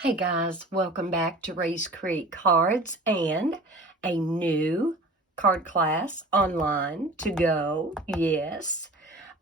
Hey guys, welcome back to Raise Create Cards and a new card class online to go. Yes.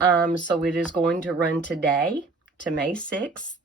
So it is going to run today to May 6th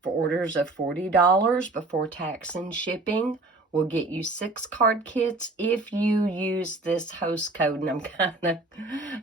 for orders of $40 before tax and shipping. We'll get you 6 card kits if you use this host code. And I'm kind of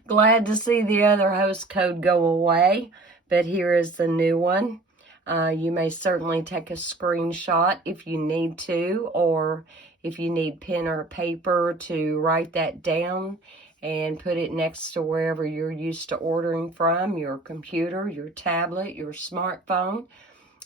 glad to see the other host code go away, but here is the new one. You may certainly take a screenshot if you need to, or if you need pen or paper to write that down and put it next to wherever you're used to ordering from, your computer, your tablet, your smartphone,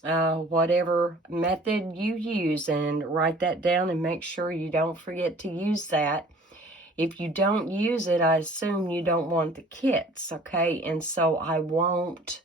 whatever method you use, and write that down and make sure you don't forget to use that. If you don't use it, I assume you don't want the kits, okay? And so I won't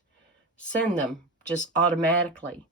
send them just automatically.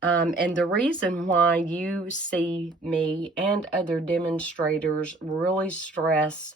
And the reason why you see me and other demonstrators really stress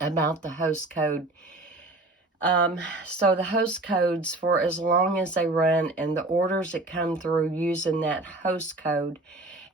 about the host code. So the host codes, for as long as they run and the orders that come through using that host code,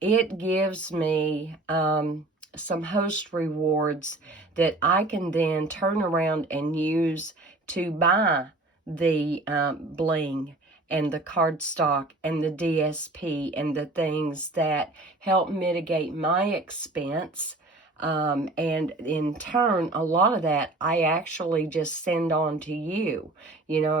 it gives me some host rewards that I can then turn around and use to buy the bling and the cardstock and the DSP and the things that help mitigate my expense. And in turn, a lot of that I actually just send on to you. You know,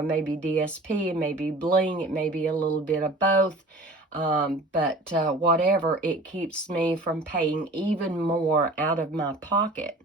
it may be DSP, it may be bling, it may be a little bit of both. But whatever, it keeps me from paying even more out of my pocket.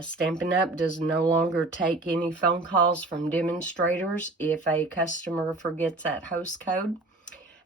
Stampin' Up! Does no longer take any phone calls from demonstrators if a customer forgets that host code.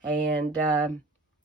And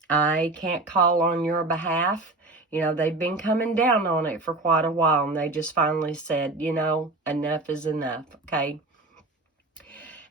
I can't call on your behalf. You know, they've been coming down on it for quite a while, and they just finally said, you know, enough is enough, okay?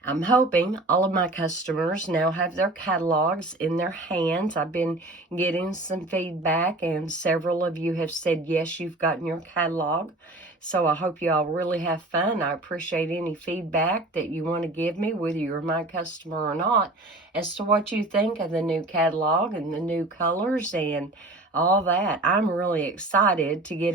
I'm hoping all of my customers now have their catalogs in their hands. I've been getting some feedback, and several of you have said, yes, you've gotten your catalog. So I hope you all really have fun. I appreciate any feedback that you want to give me, whether you're my customer or not, as to what you think of the new catalog and the new colors and all that. I'm really excited to get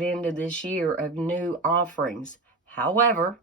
into this year of new offerings. However,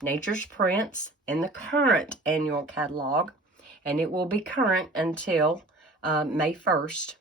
Nature's Prints in the current annual catalog, and it will be current until May 1st,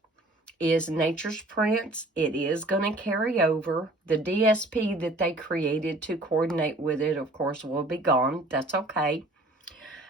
is Nature's Prints. It is going to carry over. The DSP that they created to coordinate with it, of course, will be gone. That's okay.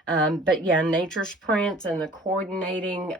But yeah, Nature's Prints and the coordinating,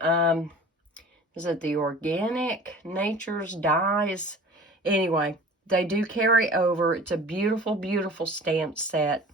is it the organic Nature's dyes? Anyway, they do carry over. It's a beautiful, beautiful stamp set.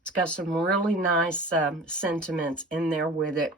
It's got some really nice sentiments in there with it.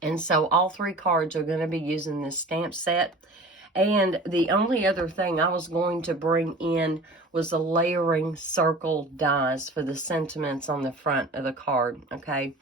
And so all 3 cards are going to be using this stamp set. And the only other thing I was going to bring in was the layering circle dies for the sentiments on the front of the card, okay?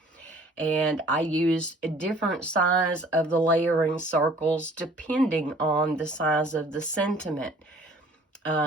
And I use a different size of the layering circles depending on the size of the sentiment.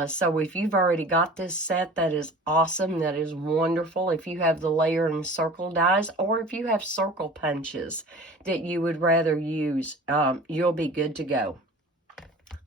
So if you've already got this set, that is awesome. That is wonderful. If you have the layering circle dies, or if you have circle punches that you would rather use, you'll be good to go.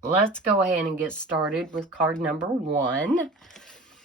Let's go ahead and get started with card number 1.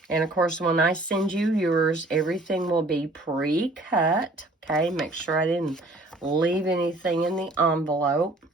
And of course, when I send you yours, everything will be pre-cut. Okay, make sure I didn't leave anything in the envelope.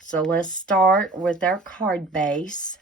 So let's start with our card base.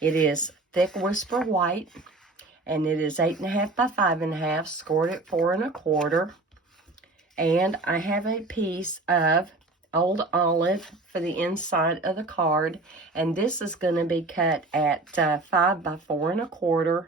It is thick whisper white, and it is 8.5 by 5.5, scored at 4 1/4. And I have a piece of old olive for the inside of the card, and this is going to be cut at 5 by 4 1/4,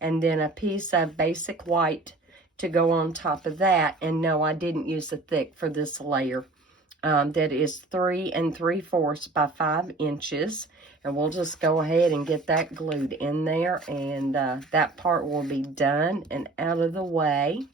and then a piece of basic white to go on top of that. And no, I didn't use the thick for this layer. That is 3 3/4 by 5 inches. And we'll just go ahead and get that glued in there, and that part will be done and out of the way.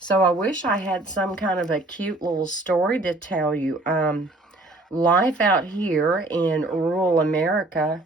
So I wish I had some kind of a cute little story to tell you. Life out here in rural America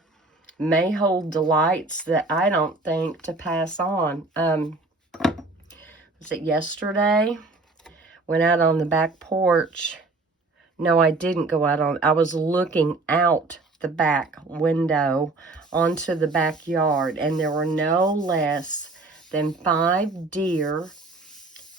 may hold delights that I don't think to pass on. Was it yesterday? went out on the back porch. No, I didn't go out on, I was looking out the back window onto the backyard, and there were no less than 5 deer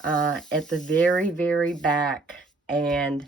at the very, very back, and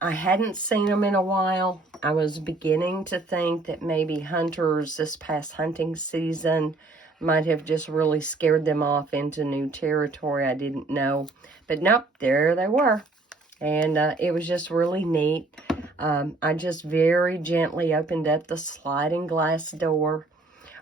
I hadn't seen them in a while. I was beginning to think that maybe hunters this past hunting season might have just really scared them off into new territory. I didn't know, but nope, there they were. And it was just really neat. I just very gently opened up the sliding glass door.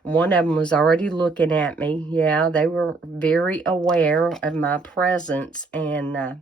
One of them was already looking at me. Yeah, they were very aware of my presence. And I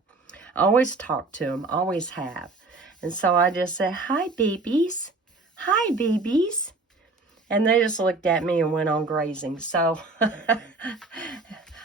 always talk to them, always have. And so I just said, "Hi, babies. Hi, babies." And they just looked at me and went on grazing. So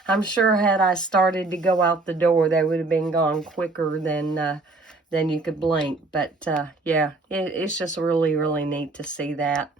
I'm sure had I started to go out the door, they would have been gone quicker than you could blink. But yeah, it's just really, really neat to see that.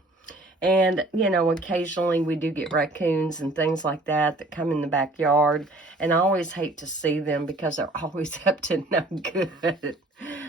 And, you know, occasionally we do get raccoons and things like that come in the backyard. And I always hate to see them because they're always up to no good.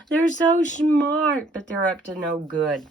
They're so smart, but they're up to no good.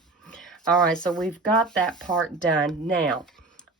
All right, so we've got that part done. Now,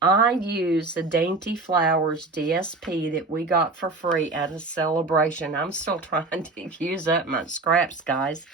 I use the Dainty Flowers DSP that we got for free at a celebration. I'm still trying to use up my scraps, guys.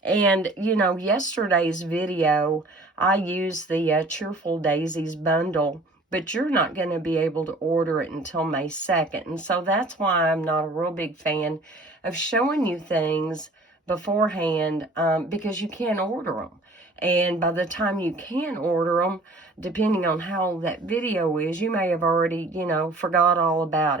And, you know, yesterday's video, I used the Cheerful Daisies bundle, but you're not going to be able to order it until May 2nd. And so that's why I'm not a real big fan of showing you things beforehand, because you can't order them. And by the time you can order them, depending on how that video is, you may have already, you know, forgot all about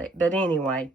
it. But anyway,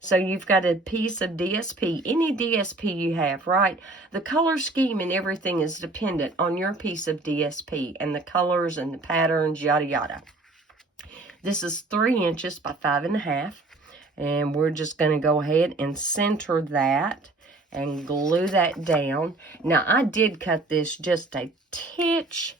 so you've got a piece of DSP, any DSP you have, right? The color scheme and everything is dependent on your piece of DSP and the colors and the patterns, yada, yada. This is 3 inches by 5.5. And we're just going to go ahead and center that and glue that down. Now, I did cut this just a titch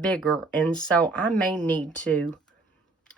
bigger, and so I may need to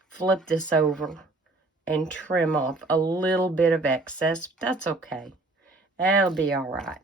flip this over and trim off a little bit of excess. That's okay. That'll be all right.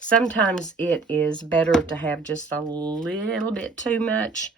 Sometimes it is better to have just a little bit too much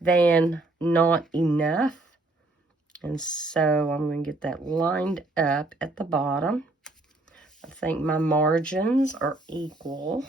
than not enough. And so I'm going to get that lined up at the bottom. I think my margins are equal.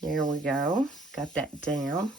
There we go. Got that down.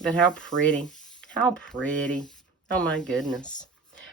But how pretty. How pretty. Oh my goodness.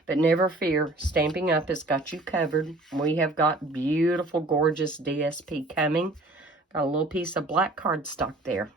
But never fear, Stampin' Up! Has got you covered. We have got beautiful, gorgeous DSP coming. Got a little piece of black cardstock there.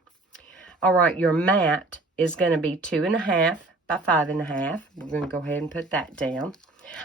All right, your mat is going to be 2.5 by 5.5. We're going to go ahead and put that down.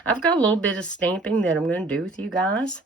I've got a little bit of stamping that I'm going to do with you guys.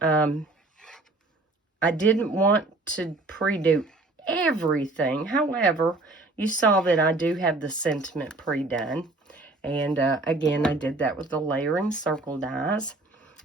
I didn't want to pre-do everything. However, you saw that I do have the sentiment pre-done. And again, I did that with the layering circle dies.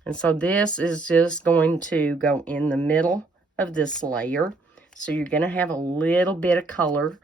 And so this is just going to go in the middle of this layer. So you're going to have a little bit of color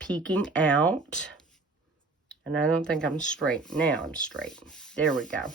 peeking out. And I don't think I'm straight. Now I'm straight. There we go.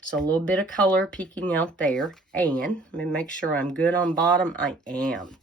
So a little bit of color peeking out there. And let me make sure I'm good on bottom. I am.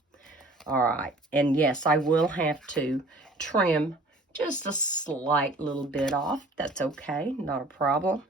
All right. And yes, I will have to trim just a slight little bit off. That's okay. Not a problem.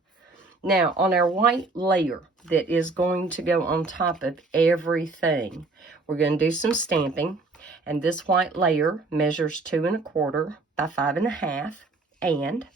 Now, on our white layer that is going to go on top of everything, we're going to do some stamping. And this white layer measures 2.25 by 5.5. And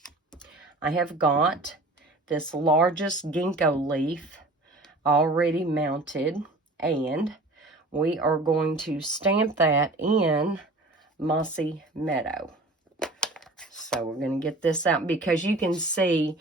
I have got this largest ginkgo leaf already mounted. And we are going to stamp that in Mossy Meadow. So we're going to get this out because you can see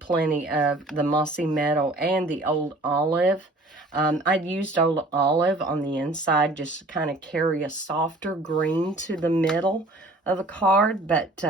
plenty of the Mossy Meadow and the Old Olive. I'd used Old Olive on the inside just to kind of carry a softer green to the middle of the card. But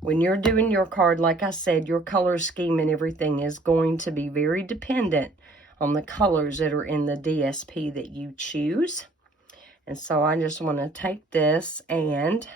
when you're doing your card, like I said, your color scheme and everything is going to be very dependent on the colors that are in the DSP that you choose. And so I just want to take this and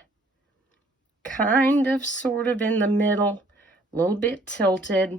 kind of sort of in the middle, a little bit tilted,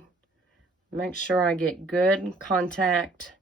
Make sure I get good contact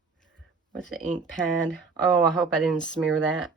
with the ink pad. Oh, I hope I didn't smear that.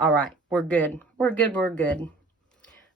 All right, we're good. We're good, we're good.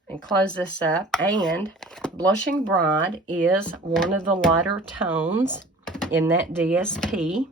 And close this up. And Blushing Bride is one of the lighter tones in that DSP.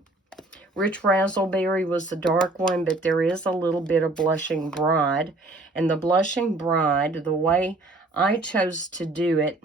Rich Razzleberry was the dark one, but there is a little bit of Blushing Bride. And the Blushing Bride, the way I chose to do it,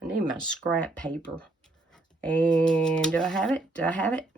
I need my scrap paper. And do I have it? Do I have it?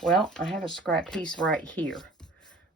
Well, I have a scrap piece right here.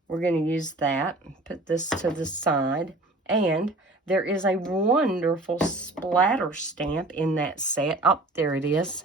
We're going to use that. Put this to the side. And there is a wonderful splatter stamp in that set. Oh, there it is.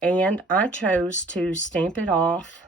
And I chose to stamp it off,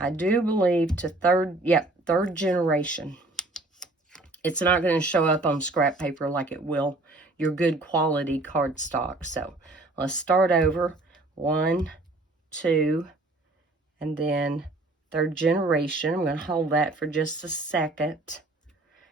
I do believe, to third generation. It's not going to show up on scrap paper like it will your good quality cardstock. So let's start over. 1, 2, and then third generation. I'm going to hold that for just a second.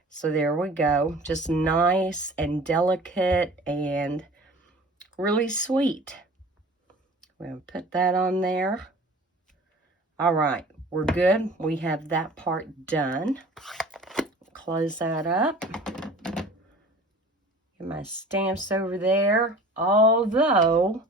So there we go. Just nice and delicate and really sweet. We'll put that on there. All right, we're good. We have that part done. Close that up. Get my stamps over there. Although,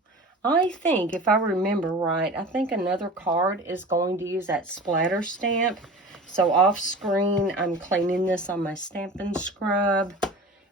I think, if I remember right, I think another card is going to use that splatter stamp. So off screen, I'm cleaning this on my Stampin' Scrub.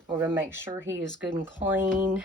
We're going to make sure he is good and clean.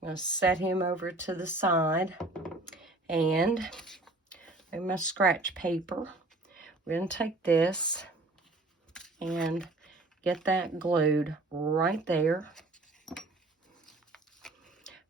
I'm going to set him over to the side. And my scratch paper. We're going to take this and get that glued right there.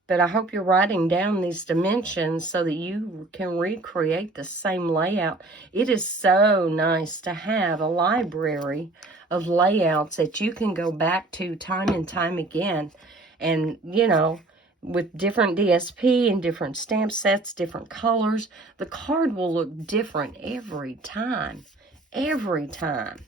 But I hope you're writing down these dimensions so that you can recreate the same layout. It is so nice to have a library of layouts that you can go back to time and time again. And, you know, with different DSP and different stamp sets, different colors, the card will look different every time. Every time.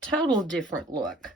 Total different look.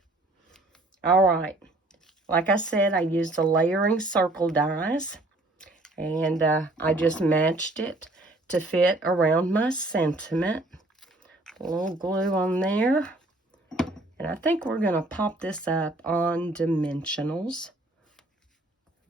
All right. Like I said, I used the layering circle dies. And I just matched it to fit around my sentiment. A little glue on there. And I think we're going to pop this up on dimensionals.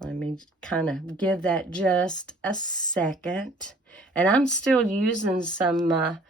Let me kind of give that just a second. And I'm still using some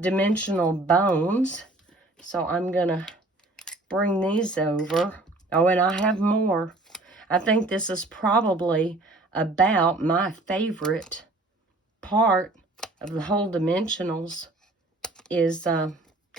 dimensional bones. So I'm going to bring these over. Oh, and I have more. I think this is probably about my favorite part of the whole dimensionals is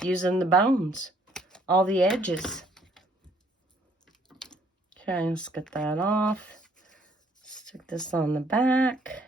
using the bones. All the edges. Okay, let's get that off. Stick this on the back.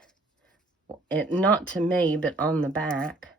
Not to me, but on the back.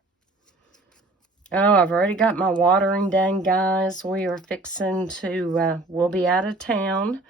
Oh, I've already got my watering done, guys. We are fixing to, we'll be out of town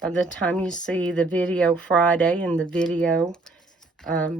by the time you see the video Friday and the video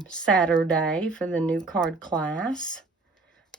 Saturday for the new card class.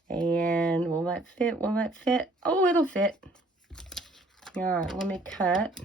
And will that fit? Will that fit? Oh, it'll fit. All right, let me cut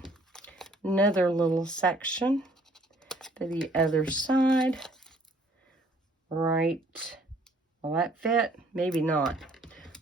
another little section to the other side. Right. Will that fit? Maybe not.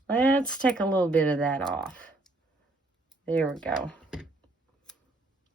Let's take a little bit of that off. There we go.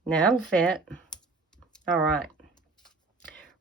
Now it'll fit. All right.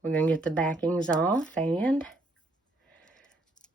We're going to get the backings off. And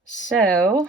so,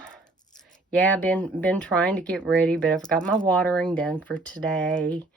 yeah, I've been trying to get ready, but I've got my watering done for today.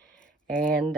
And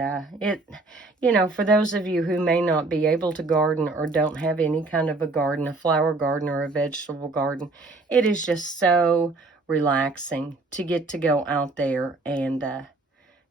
you know, for those of you who may not be able to garden or don't have any kind of a garden, a flower garden or a vegetable garden, it is just so relaxing to get to go out there and,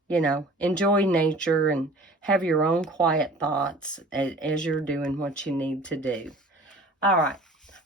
you know, enjoy nature and have your own quiet thoughts as you're doing what you need to do. All right.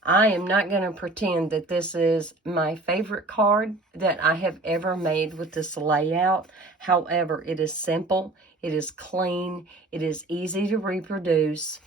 I am not going to pretend that this is my favorite card that I have ever made with this layout. However, it is simple, it is clean, it is easy to reproduce.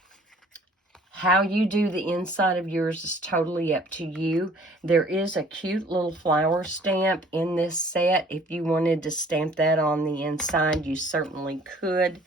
How you do the inside of yours is totally up to you. There is a cute little flower stamp in this set. If you wanted to stamp that on the inside, you certainly could.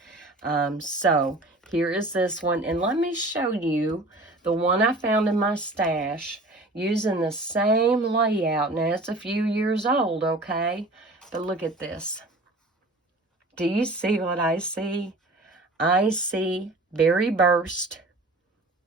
So here is this one. And let me show you the one I found in my stash, using the same layout. Now, it's a few years old, okay? But look at this. Do you see what I see? I see Berry Burst,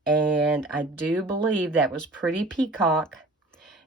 and I do believe that was Pretty Peacock.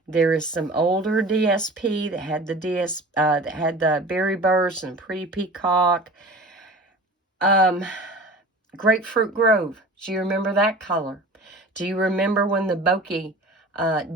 There is some older DSP that had the Berry Burst and Pretty Peacock. Grapefruit Grove. Do you remember that color? Do you remember when the bokeh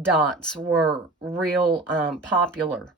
dots were real popular?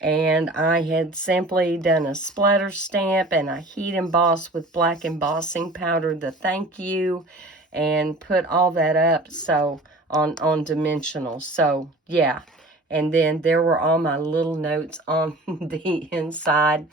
And I had simply done a splatter stamp and a heat emboss with black embossing powder, the thank you, and put all that up so on dimensional. So yeah, and then there were all my little notes on the inside,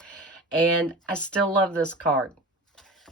and I still love this card.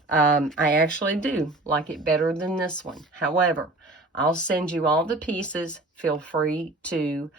I actually do like it better than this one. However, I'll send you all the pieces. Feel free to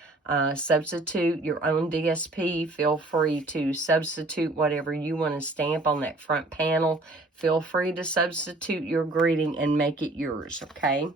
substitute your own DSP. Feel free to substitute whatever you want to stamp on that front panel. Feel free to substitute your greeting and make it yours, okay?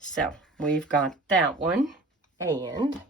So, we've got that one. And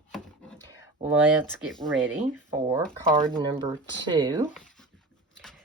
let's get ready for card number 2.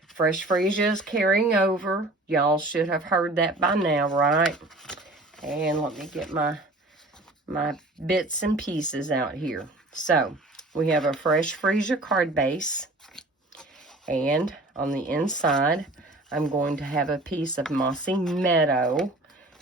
Fresh Freesia is carrying over. Y'all should have heard that by now, right? And let me get my bits and pieces out here. So, we have a Fresh Freesia card base. And on the inside, I'm going to have a piece of Mossy Meadow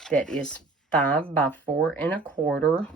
that is 5 by 4 1/4.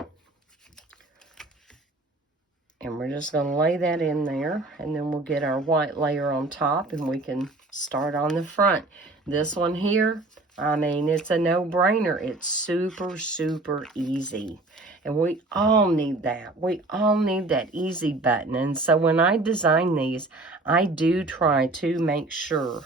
And we're just going to lay that in there. And then we'll get our white layer on top. And we can start on the front. This one here, I mean, it's a no-brainer. It's super, super easy. And we all need that. We all need that easy button. And so when I design these, I do try to make sure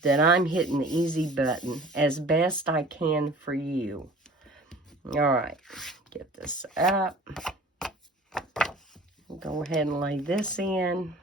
that I'm hitting the easy button as best I can for you. All right. Get this up. Go ahead and lay this in.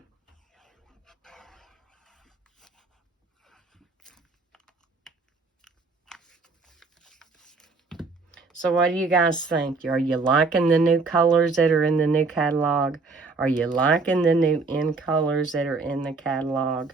So what do you guys think? Are you liking the new colors that are in the new catalog? Are you liking the new in colors that are in the catalog?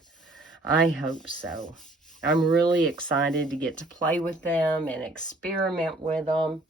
I hope so. I'm really excited to get to play with them and experiment with them.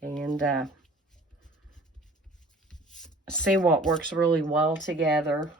And see what works really well together.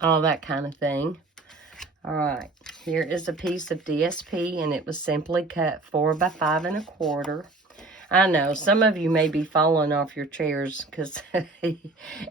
All that kind of thing. All right. Here is a piece of DSP, and it was simply cut 4 by 5 1/4. I know, some of you may be falling off your chairs, because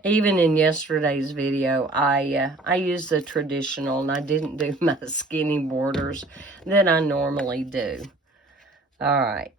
even in yesterday's video, I used the traditional, and I didn't do my skinny borders that I normally do. All right.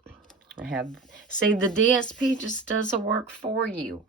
See, the DSP just does the work for you.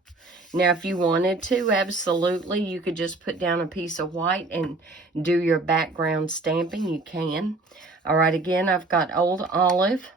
Now, if you wanted to, absolutely, you could just put down a piece of white and do your background stamping. You can. All right, again, I've got Old Olive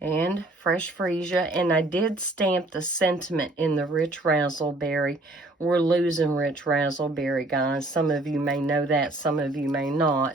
and Fresh Freesia, and I did stamp the sentiment in the Rich Razzleberry. We're losing Rich Razzleberry, guys. Some of you may know that, some of you may not,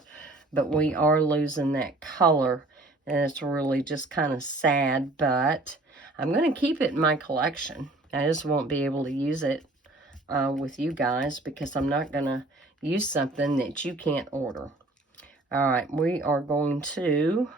but we are losing that color, and it's really just kind of sad, but I'm going to keep it in my collection. I just won't be able to use it with you guys because I'm not going to use something that you can't order. All right, we are going to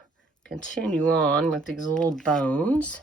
continue on with these little bones.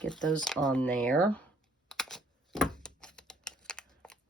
Get those on there.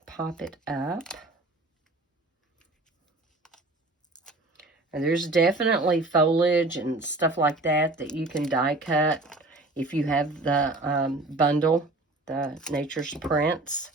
Pop it up. And there's definitely foliage and stuff like that you can die cut if you have the bundle. The Nature's Prints.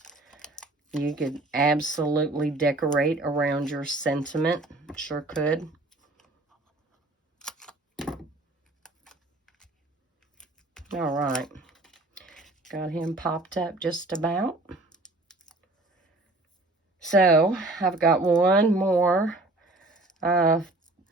You could absolutely decorate around your sentiment. Sure could. All right. Got him popped up just about. So, I've got one more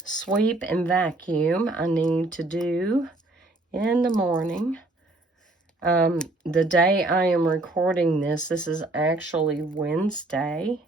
sweep and vacuum I need to do in the morning. The day I am recording this is actually Wednesday,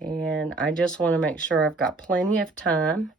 and I just want to make sure I've got plenty of time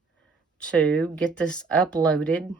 to get this uploaded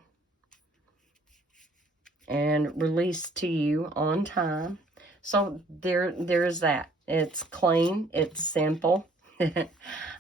and released to you on time. So there's that. It's clean. It's simple.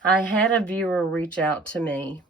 I had a viewer reach out to me,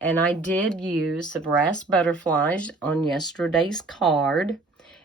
and I did use the brass butterflies on yesterday's card,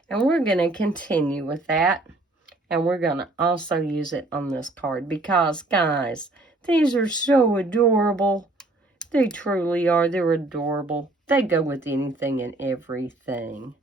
and we're going to continue with that, and we're going to also use it on this card because, guys, these are so adorable. They truly are. They're adorable. They go with anything and everything.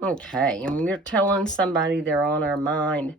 Okay, and we're telling somebody they're on our mind.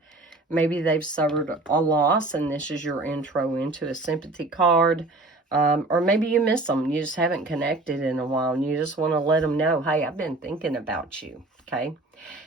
Maybe they've suffered a loss, and this is your intro into a sympathy card. Or maybe you miss them. You just haven't connected in a while, and you just want to let them know, hey, I've been thinking about you. Okay,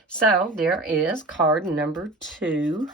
so there is card number 2.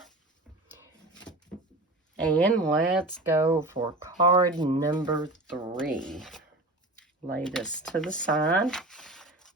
And let's go for card number 3. Lay this to the side.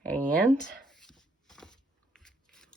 And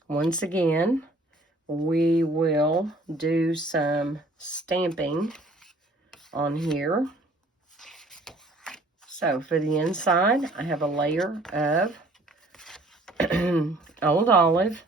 once again, we will do some stamping on here. So for the inside, I have a layer of Old Olive,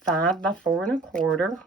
5 by 4 1/4.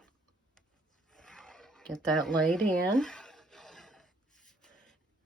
Get that laid in.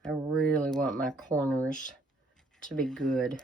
I really want my corners to be good.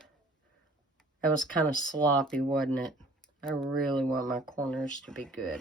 That was kind of sloppy, wasn't it? I really want my corners to be good.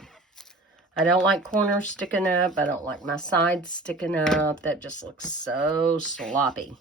I don't like corners sticking up. I don't like my sides sticking up. That just looks so sloppy.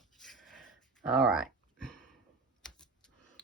All right.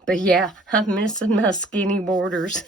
But yeah, I'm missing my skinny borders.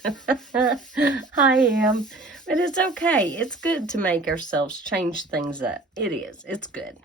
I am. But it's okay. It's good to make ourselves change things up. It is. It's good.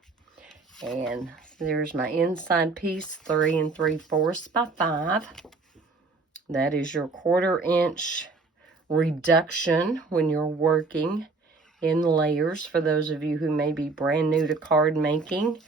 And there's my inside piece, 3 3/4 by 5. That is your 1/4 inch reduction when you're working in layers, for those of you who may be brand new to card making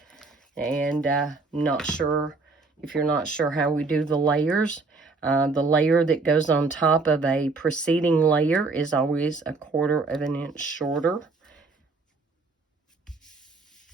and not sure. If you're not sure how we do the layers, the layer that goes on top of a preceding layer is always a 1/4 inch shorter.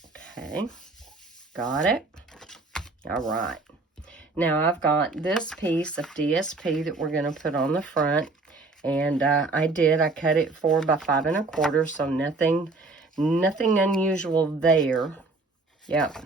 Okay, got it? All right. Now I've got this piece of DSP that we're going to put on the front, and I cut it 4 by 5 1/4, so nothing unusual there. Yep.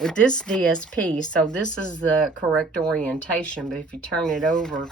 With this DSP, so this is the correct orientation, but if you turn it over,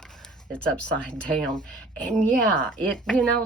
it's upside down. And yeah,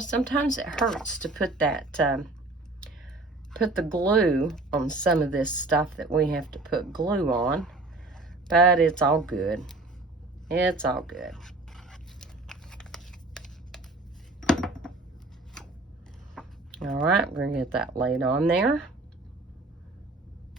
sometimes it hurts to put that, put the glue on some of this stuff that we have to put glue on, but it's all good. It's all good. All right, we're gonna get that laid on there.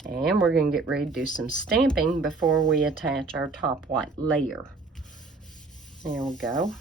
And we're going to get ready to do some stamping before we attach our top white layer. There we go.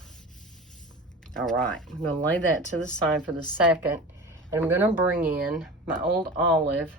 All right, I'm going to lay that to the side for the second. And I'm going to bring in my Old Olive.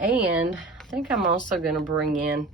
And I think I'm also going to bring in,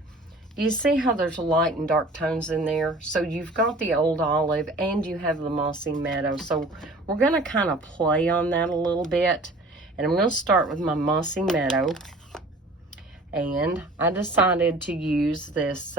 you see how there's light and dark tones in there? So you've got the Old Olive and you have the Mossy Meadow. So we're going to kind of play on that a little bit. And I'm going to start with my Mossy Meadow. And I decided to use this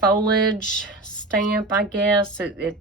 foliage stamp, I guess. It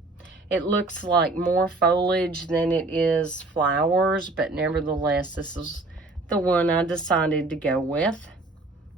looks like more foliage than it is flowers, but nevertheless, this is the one I decided to go with.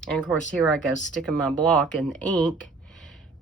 And of course, here I go sticking my block in ink.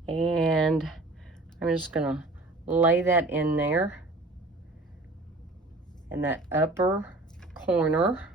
And I'm just going to lay that in there in that upper corner.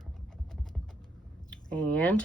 And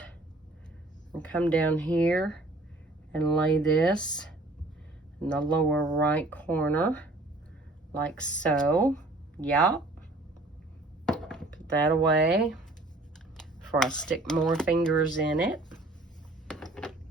I'll come down here and lay this in the lower right corner, like so. Yup. Put that away before I stick more fingers in it.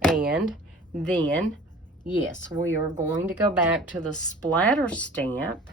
And then, yes, we are going to go back to the splatter stamp.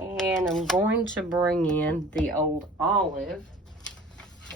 And I'm going to bring in the Old Olive.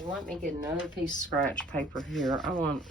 Let me get another piece of scratch paper here. I want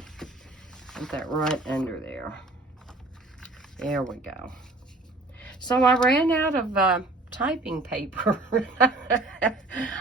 that right under there. There we go. So I ran out of typing paper.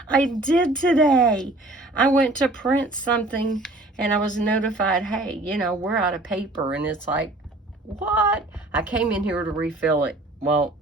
I did today. I went to print something and I was notified, hey, we're out of paper. And it's like, what? I came in here to refill it. Well,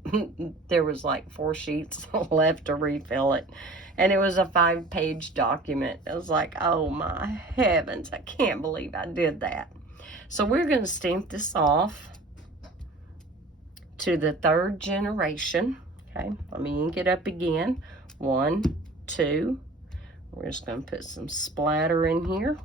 there was like 4 sheets left to refill it. And it was a 5-page document. I was like, oh my heavens, I can't believe I did that. So we're going to stamp this off to the 3rd generation. Okay, let me ink it up again. 1, 2. We're just going to put some splatter in here.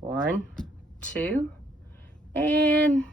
1, 2. And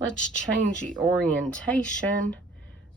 let's change the orientation.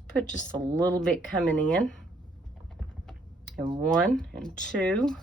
Put just a little bit coming in. And 1 and 2.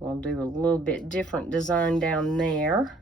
We'll do a little bit different design down there.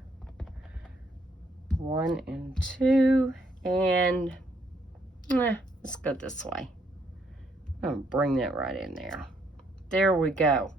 1 and 2. And let's go this way. I'm going to bring that right in there. There we go.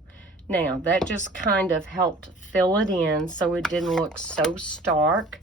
Now, that just kind of helped fill it in so it didn't look so stark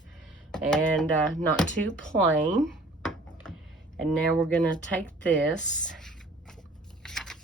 and not too plain. And now we're going to take this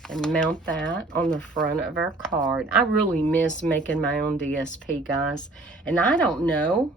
and mount that on the front of our card. I really miss making my own DSP, guys. And I don't know,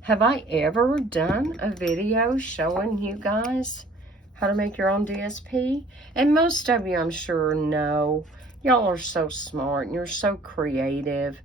have I ever done a video showing you guys how to make your own DSP? And most of you, I'm sure, know. Y'all are so smart and you're so creative.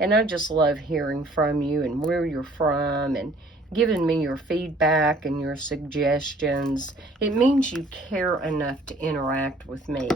And I just love hearing from you and where you're from and giving me your feedback and your suggestions. It means you care enough to interact with me.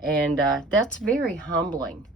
And that's very humbling.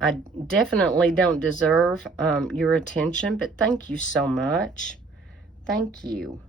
I definitely don't deserve your attention, but thank you so much. Thank you.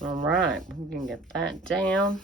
All right, we can get that down.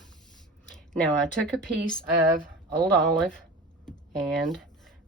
Now, I took a piece of old olive and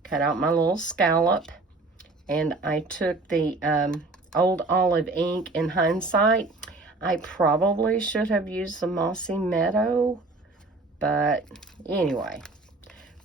cut out my little scallop. And I took the old olive ink. In hindsight, I probably should have used the Mossy Meadow. But anyway,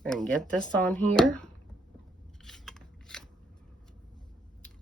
we're going to get this on here.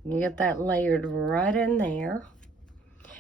You get that layered right in there.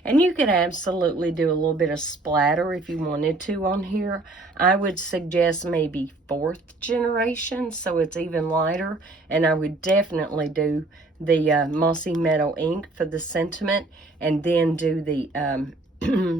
And you could absolutely do a little bit of splatter if you wanted to on here. I would suggest maybe 4th generation, so it's even lighter. And I would definitely do the Mossy Meadow ink for the sentiment, and then do the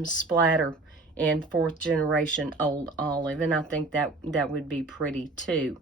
splatter in 4th generation old olive. And I think that would be pretty too.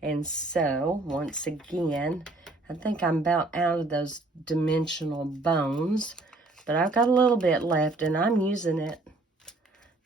And so, once again, I think I'm about out of those dimensional bones. But I've got a little bit left, and I'm using it.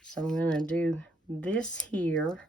So I'm going to do this here.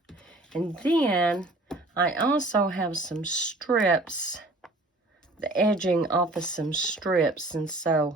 And then I also have some strips, the edging off of some strips. And so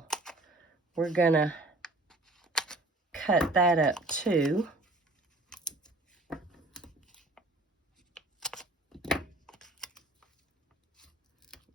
we're going to cut that up too.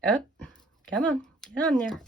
Oh, come on, get on there.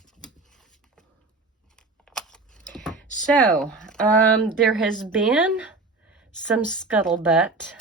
So, there has been some scuttlebutt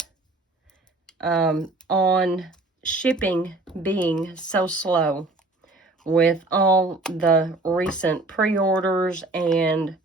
on shipping being so slow with all the recent pre-orders and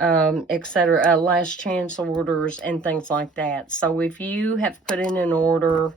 etc., last chance orders and things like that. So if you have put in an order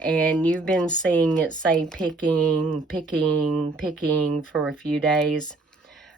and you've been seeing it say picking for a few days,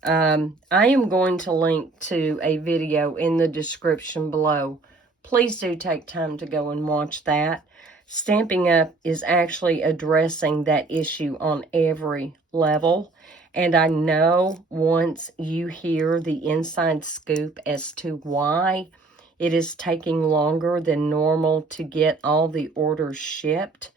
I am going to link to a video in the description below. Please do take time to go and watch that. Stampin' Up! Is actually addressing that issue on every level. And I know once you hear the inside scoop as to why it is taking longer than normal to get all the orders shipped,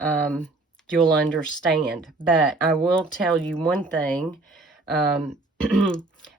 you'll understand. But I will tell you one thing.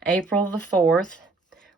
April the 4th,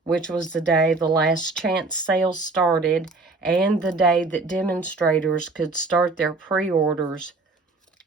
which was the day the last chance sale started and the day that demonstrators could start their pre-orders,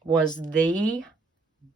was the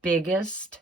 biggest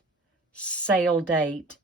sale date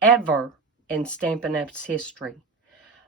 ever in Stampin' Up's history.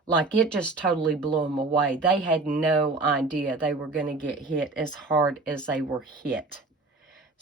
Like, it just totally blew them away. They had no idea they were going to get hit as hard as they were hit.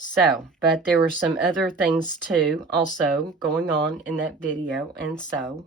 So, but there were some other things too also going on in that video. And so,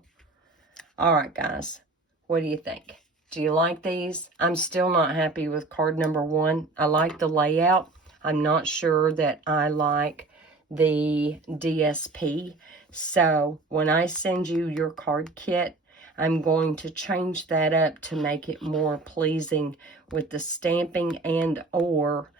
all right, guys, what do you think? Do you like these? I'm still not happy with card number 1. I like the layout. I'm not sure that I like the DSP. So when I send you your card kit, I'm going to change that up to make it more pleasing with the stamping and or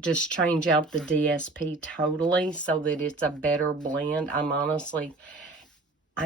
just change out the DSP totally so that it's a better blend. I'm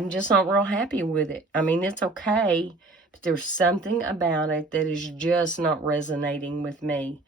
just not real happy with it. I mean, it's okay, but there's something about it that is just not resonating with me.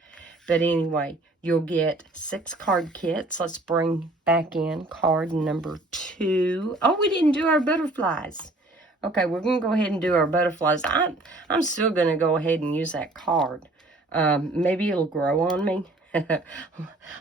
But anyway, you'll get 6 card kits. Let's bring back in card number 2. Oh, we didn't do our butterflies. Okay, we're going to go ahead and do our butterflies. I'm still going to go ahead and use that card. Maybe it'll grow on me.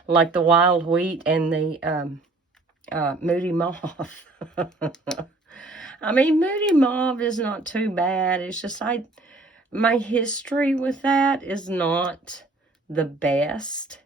Like the wild wheat and the Moody Mauve. I mean, Moody Mauve is not too bad. It's just my history with that is not the best.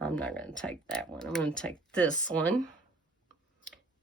I'm not going to take that one. I'm going to take this one.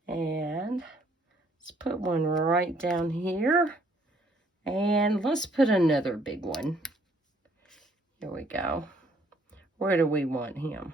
And let's put one right down here. And let's put another big one. Here we go. Where do we want him?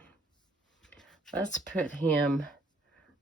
Let's put him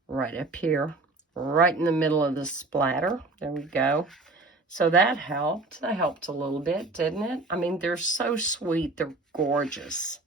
right up here, right in the middle of the splatter. There we go. So that helped. That helped a little bit, didn't it? I mean, they're so sweet. They're gorgeous.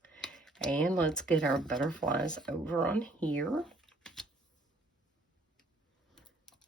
And let's get our butterflies over on here.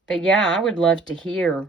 But yeah, I would love to hear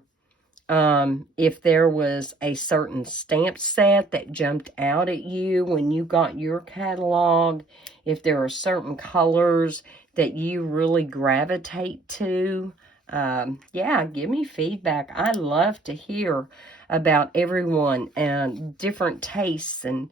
if there was a certain stamp set that jumped out at you when you got your catalog, if there are certain colors that you really gravitate to. Yeah, give me feedback. I love to hear about everyone and different tastes and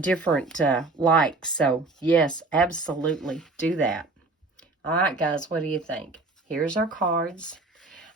different likes. So yes, absolutely do that. All right, guys, what do you think? Here's our cards.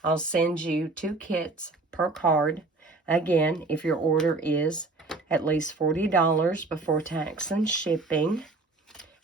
I'll send you 2 kits per card. Again, if your order is at least $40 before tax and shipping.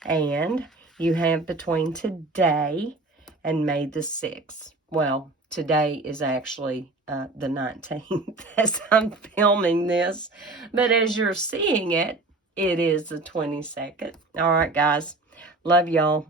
And you have between today and May the 6th. Well, today is actually the 19th as I'm filming this. But as you're seeing it, it is the 22nd. All right, guys. Love y'all.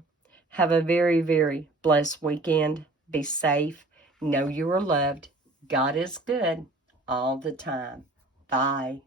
Have a very, very blessed weekend. Be safe. Know you are loved. God is good all the time. Bye.